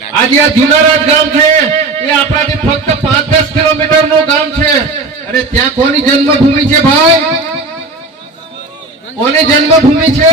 આજે આ જુનારાજ ગામ છે એ આપણાથી ફક્ત 5-10 કિલોમીટર નું ગામ છે અને ત્યાં કોની જન્મભૂમિ છે ભાઈ? કોની જન્મભૂમિ છે?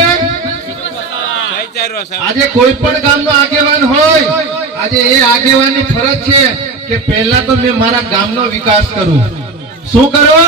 આજે કોઈ પણ ગામનો આગેવાન હોય, આજે એ આગેવાનની ફરજ છે કે પહેલા તો મેં મારા ગામનો વિકાસ કરું. શું કરો?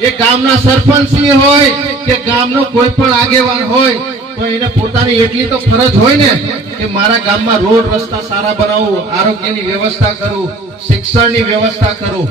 એ ગામના સરપંચ હોય કે ગામનો કોઈ પણ આગેવાન હોય તો એને પોતાની એટલી તો ફરજ હોય ને કે મારા ગામમાં રોડ રસ્તા સારા બનાવું, આરોગ્યની વ્યવસ્થા કરું, શિક્ષણની વ્યવસ્થા કરું.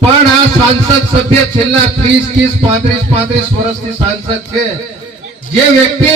પણ આ સાંસદ સભ્ય છેલ્લા 30-35 વર્ષથી સાંસદ છે. જે વ્યક્તિ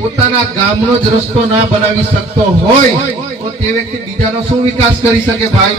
પોતાના ગામનો જ રસ્તો ના બનાવી શકતો હોય તો તે વ્યક્તિ બીજાનો શું વિકાસ કરી શકે ભાઈ?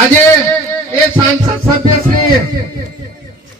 આજે એ સાંસદ સભ્ય શ્રી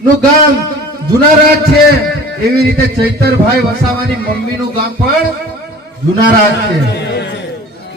નું ગામ જુનારાજ છે, એવી રીતે ચૈતરભાઈ વસાવાની મમ્મીનું ગામ પણ જુનારાજ છે.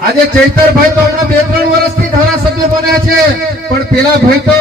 આજે ચૈતરભાઈ તો હમણાં 2-3 વર્ષથી ધારાસભ્ય બન્યા છે, પણ પેલા ભાઈ તો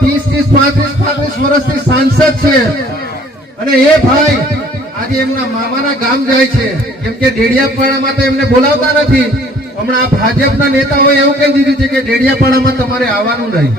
30-35 વર્ષથી સાંસદ છે. અને એ ભાઈ આજે એમના મામાના ગામ જાય છે, કેમ કે ડેડિયાપાડામાં તો એમને બોલાવતા નથી. હમણાં ભાજપના નેતાઓએ એવું કહી દીધું છે કે ડેડિયાપાડામાં તમારે આવવાનું નહીં.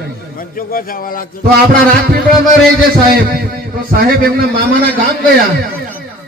તો આપણા રાજપીપળામાં રહી છે સાહેબ, તો સાહેબ એમના મામાના ગામ ગયા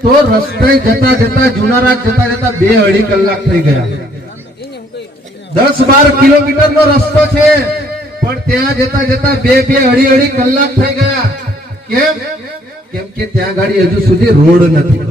તો રસ્તે જતા જતા જુનારાજ જતા જતા 2-2.5 કલાક થઈ ગયા. 10-12 કિલોમીટર નો રસ્તો છે, પણ ત્યાં જતા જતા 2-2.5 કલાક થઈ ગયા. કેમ? કેમ કે ત્યાં ગાડી હજુ સુધી રોડ નથી.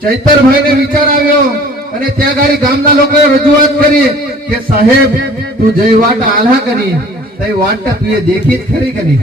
ચૈતરભાઈ ને વિચાર આવ્યો અને ત્યાં ગાડી ગામના લોકોએ રજૂઆત કરી કે સાહેબ તું જઈ વાટ આલ્હા કરી તઈ વાટ તું એ દેખી જ ખરી કરી.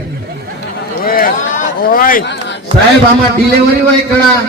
સાહેબ આમાં ડિલિવરી હોય કડા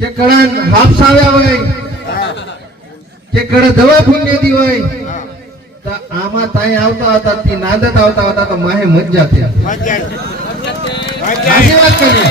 કે કડા હાફસ આવ્યા હોય કે કડા દવા ફૂંકેતી હોય તો આમાં તાઈ આવતા હતા તી નાદત આવતા હતા તો માહે મજા થયા. સાચી વાત કરી.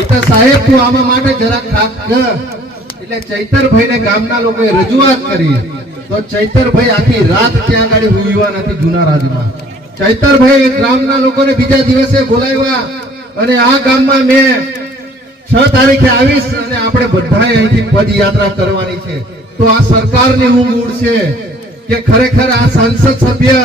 એ તો સાહેબ તું આમાં માટે જરાક થાક કર. એટલે ચૈતરભાઈ ને ગામના લોકોએ રજૂઆત કરી તો ચૈતરભાઈ આખી રાત ત્યાં આગળ હુંયવા નથી જુનારાજમાં. ચૈતરભાઈ ગામના લોકોને બીજા દિવસે બોલાવ્યા અને આ ગામમાં મેં 6 તારીખે આવીશ અને આપણે બધાએ અહીંથી પદયાત્રા કરવાની છે. તો આ સરકારની ઊંઘ ઉડશે કે ખરેખર આ સંસદ સભ્ય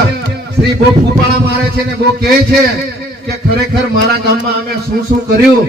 શ્રી બહુ ફૂપાળા મારે છે ને બહુ કહે છે કે ખરેખર મારા ગામમાં અમે શું શું કર્યું.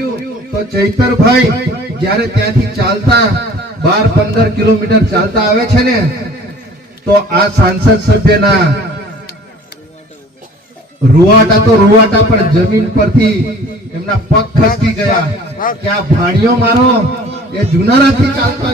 તો ચૈતરભાઈ જ્યારે ત્યાંથી ચાલતા 12-15 કિલોમીટર ચાલતા આવે છે ને તો આ સાંસદ સભ્યના રૂવાટા તો રૂવાટા પર જમીન પરથી એમના પગ ખસકી ગયા કે આ ભાણિયો મારો એ જુનારાજથી ચાલતો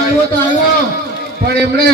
આવ્યો પણ એમણે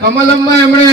કમલમમાં એમણે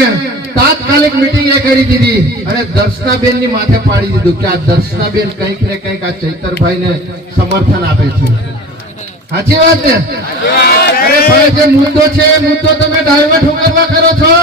તાત્કાલિક મીટિંગ એ કરી દીધી અને દર્શનાબેન ની માથે પાડી દીધું કે આ દર્શનાબેન કંઈક ને કંઈક આ ચૈતરભાઈ ને સમર્થન આપે છે. સાચી વાત ને? અરે ભાઈ જે મુદ્દો છે એ મુદ્દો તમે ડાયવર્ટ કરવા કરો છો.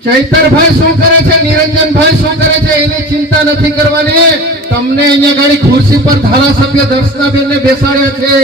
ચૈતરભાઈ શું કરે છે, નિરંજનભાઈ શું કરે છે એની ચિંતા નથી કરવાની. તમને અહીંયા ગાડી ખુરશી પર ધારાસભ્ય દર્શનાબેન ને બેસાડ્યા છે,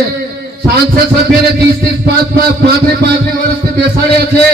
સાંસદ સભ્યને 30-35 વર્ષથી બેસાડ્યા છે.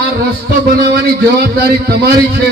આ રસ્તો બનાવવાની જવાબદારી તમારી છે,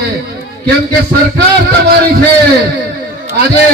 કેમ કે સરકાર તમારી છે. આજે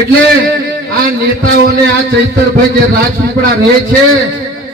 એટલે આ નેતાઓને આ ચૈતરભાઈ જે રાજપીપળા રહે છે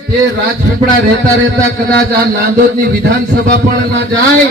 તે રાજપીપળા રહેતા રહેતા કદાચ આ નાંદોદની વિધાનસભા પણ ના જાય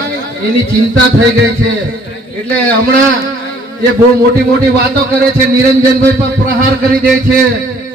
એની ચિંતા થઈ ગઈ છે. એટલે હમણાં એ બહુ મોટી મોટી વાતો કરે છે. નિરંજનભાઈ પર પ્રહાર કરી દે છે,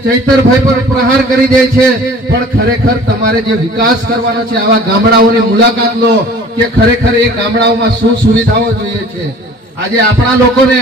ચૈતરભાઈ પર પ્રહાર કરી દે છે, પણ ખરેખર તમારે જે વિકાસ કરવાનો છે આવા ગામડાઓની મુલાકાત લો કે ખરેખર એ ગામડાઓમાં શું સુવિધાઓ જોઈએ છે. આજે આપણા લોકોને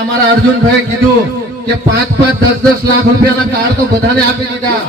અમારા અર્જુનભાઈએ કીધું કે 5-10 લાખ રૂપિયાના કાર્ડ તો બધાને આપી દીધા.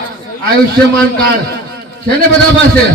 આયુષ્યમાન કાર્ડ છે ને બધા પાસે?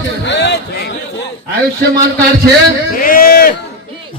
આયુષ્યમાન કાર્ડ છે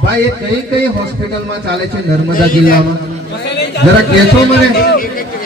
ભાઈ. એ કઈ હોસ્પિટલમાં ચાલે છે નર્મદા જિલ્લામાં? જરા કહેશો મને.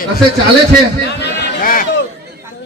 કશે ચાલે છે?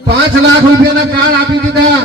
5 લાખ રૂપિયાના કાર્ડ આપી દીધા,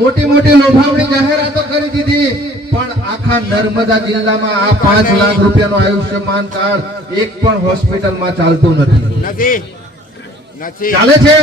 મોટી મોટી લોભામણી જાહેરાતો કરી દીધી, પણ આખા નર્મદા જિલ્લામાં આ 5 લાખ રૂપિયાનું આયુષ્યમાન કાર્ડ એક પણ હોસ્પિટલમાં ચાલતું નથી. ચાલે છે?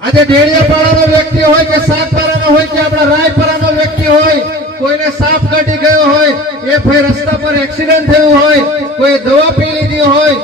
આજે ડેડિયાપાડાનો વ્યક્તિ હોય કે સાગબારાનો હોય કે આપણા રાયપરાનો વ્યક્તિ હોય, કોઈને સાપ કાઢી ગયો હોય, એ ભાઈ રસ્તા પર એક્સિડન્ટ થયું હોય, કોઈ દવા પી લીધી હોય,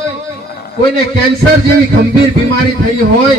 કોઈને કેન્સર જેવી ગંભીર બીમારી થઈ હોય,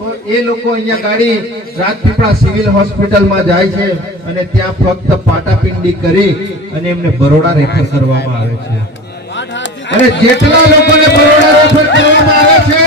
તો એ લોકો અહીંયા ગાડી રાજપીપળા સિવિલ હોસ્પિટલમાં જાય છે અને ત્યાં ફક્ત પાટાપિંડી કરી અને એમને બરોડા રેફર કરવામાં આવે છે. અને જેટલા લોકોને બરોડા રેફર કરવામાં આવે છે,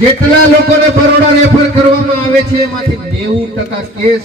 જેટલા લોકોને બરોડા રેફર કરવામાં આવે છે, એમાંથી 90% કેસ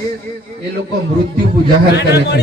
એ લોકો મૃત્યુ જાહેર કરે છે.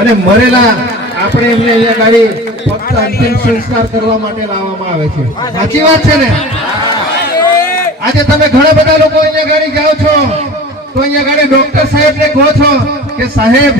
અને મરેલા આપણે એમને અહીંયા ગાડી ફક્ત અંતિમ સંસ્કાર કરવા માટે લાવવામાં આવે છે. સાચી વાત છે ને? આજે તમે ઘણા બધા લોકો અહીંયા ગાડી જાઓ છો તો અહીંયા ગાડી ડોક્ટર સાહેબ ને કહો છો કે સાહેબ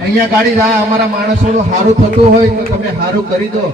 અહીંયા ગાડી અમારા માણસોનું સારું થતું હોય તો તમે સારું કરી દો,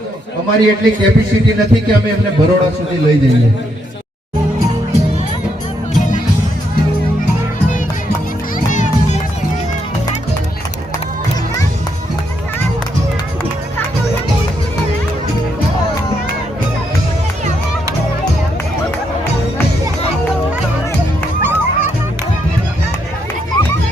અમારી એટલી કેપેસિટી નથી કે અમે એમને બરોડા સુધી લઈ જઈએ.